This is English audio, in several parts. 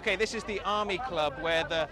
Okay, this is the Army Club where the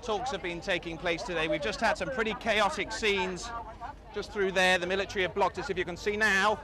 talks have been taking place today. We've just had some pretty chaotic scenes just through there. The military have blocked us. If you can see now,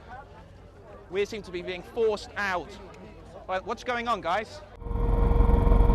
we seem to be being forced out. But what's going on, guys?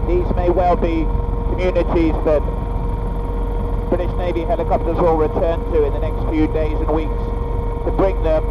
These may well be communities that British Navy helicopters will return to in the next few days and weeks to bring them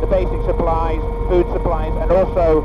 the basic supplies, food supplies, and also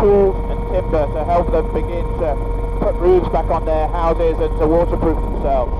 tools and timber to help them begin to put roofs back on their houses and to waterproof themselves.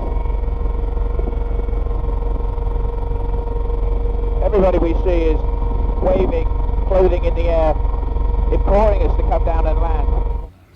Everybody we see is waving, clothing in the air, imploring us to come down and land.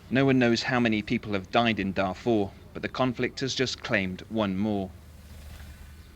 No one knows how many people have died in Darfur, but the conflict has just claimed one more.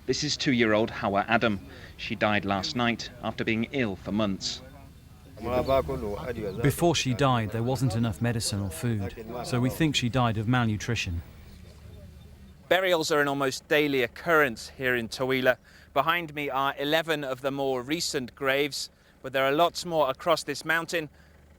This is 2-year-old Hawa Adam. She died last night after being ill for months. Before she died, there wasn't enough medicine or food, so we think she died of malnutrition. Burials are an almost daily occurrence here in Taweila. Behind me are 11 of the more recent graves, but there are lots more across this mountain.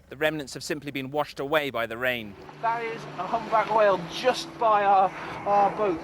The remnants have simply been washed away by the rain. That is a humpback whale just by our boat.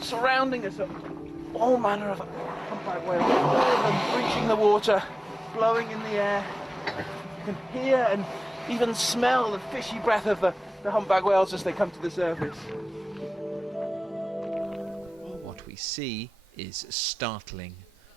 Surrounding us are all manner of humpback whales. All of them breaching the water, blowing in the air. You can hear and even smell the fishy breath of the humpback whales as they come to the surface. What we see is startling.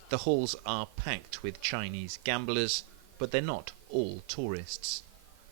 The halls are packed with Chinese gamblers, but they're not all tourists.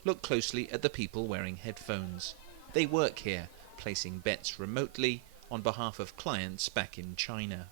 Look closely at the people wearing headphones. They work here, placing bets remotely on behalf of clients back in China.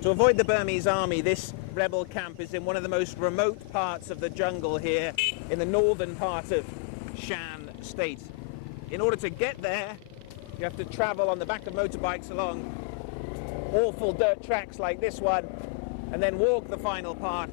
To avoid the Burmese army, this rebel camp is in one of the most remote parts of the jungle here in the northern part of Shan state. In order to get there, you have to travel on the back of motorbikes along awful dirt tracks like this one, and then walk the final part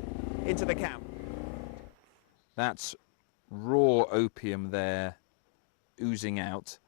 into the camp. That's raw opium there oozing out.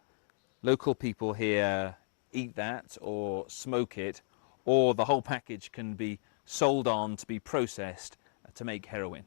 Local people here eat that or smoke it, or the whole package can be sold on to be processed to make heroin.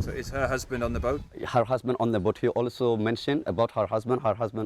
So is her husband on the boat? Her husband on the boat. He also mentioned about her husband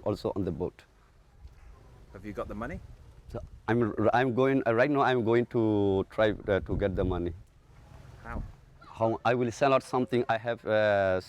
also on the boat. Have you got the money? So I'm going right now. I'm going to try to get the money. How I will sell out something. I have I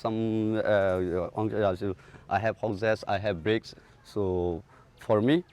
have houses, I have bricks. So for me,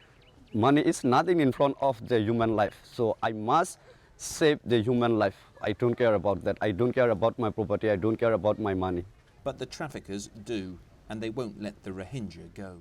money is nothing in front of the human life. So I must save the human life. I don't care about that. I don't care about my property. I don't care about my money. But the traffickers do, and they won't let the Rohingya go.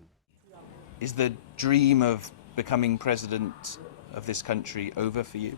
Is the dream of becoming president of this country over for you?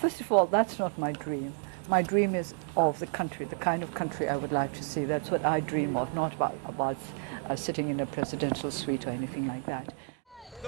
First of all, that's not my dream. My dream is of the country, the kind of country I would like to see. That's what I dream of, not about sitting in a presidential suite or anything like that.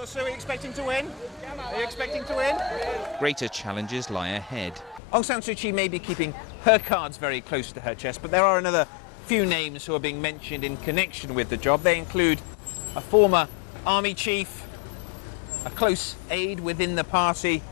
So are you expecting to win? Are you expecting to win? Greater challenges lie ahead. Aung San Suu Kyi may be keeping her cards very close to her chest, but there are another few names who are being mentioned in connection with the job. They include a former army chief, a close aide within the party,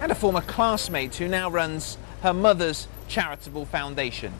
and a former classmate who now runs her mother's charitable foundation.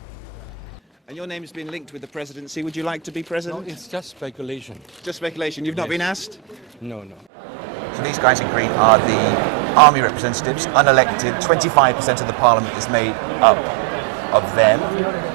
And your name has been linked with the presidency. Would you like to be president? No, it's just speculation. Just speculation. You've not been asked? No. So these guys in green are the army representatives, unelected. 25% of the parliament is made up of them.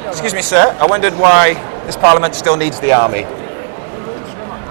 Excuse me, sir. I wondered why this parliament still needs the army.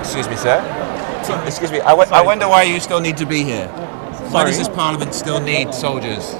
Excuse me, sir. Excuse me. I wonder why you still need to be here. Why does this parliament still need soldiers?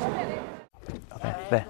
There.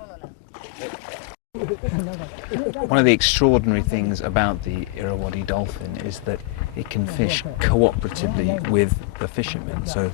One of the extraordinary things about the Irrawaddy dolphin is that it can fish cooperatively with the fishermen. So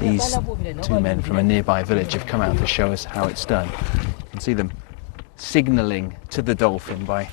these two men from a nearby village have come out to show us how it's done. You can see them signalling to the dolphin by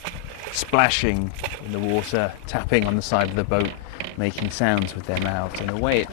splashing in the water, tapping on the side of the boat, making sounds with their mouths. And the way it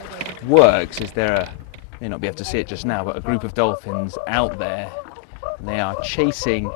works is there are, you may not be able to see it just now, but a group of dolphins out there, and they are chasing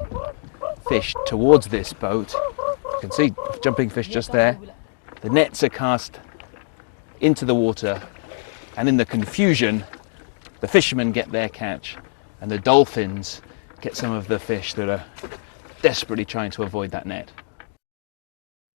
fish towards this boat. You can see jumping fish just there. The nets are cast into the water, and in the confusion, the fishermen get their catch, and the dolphins get some of the fish that are desperately trying to avoid that net.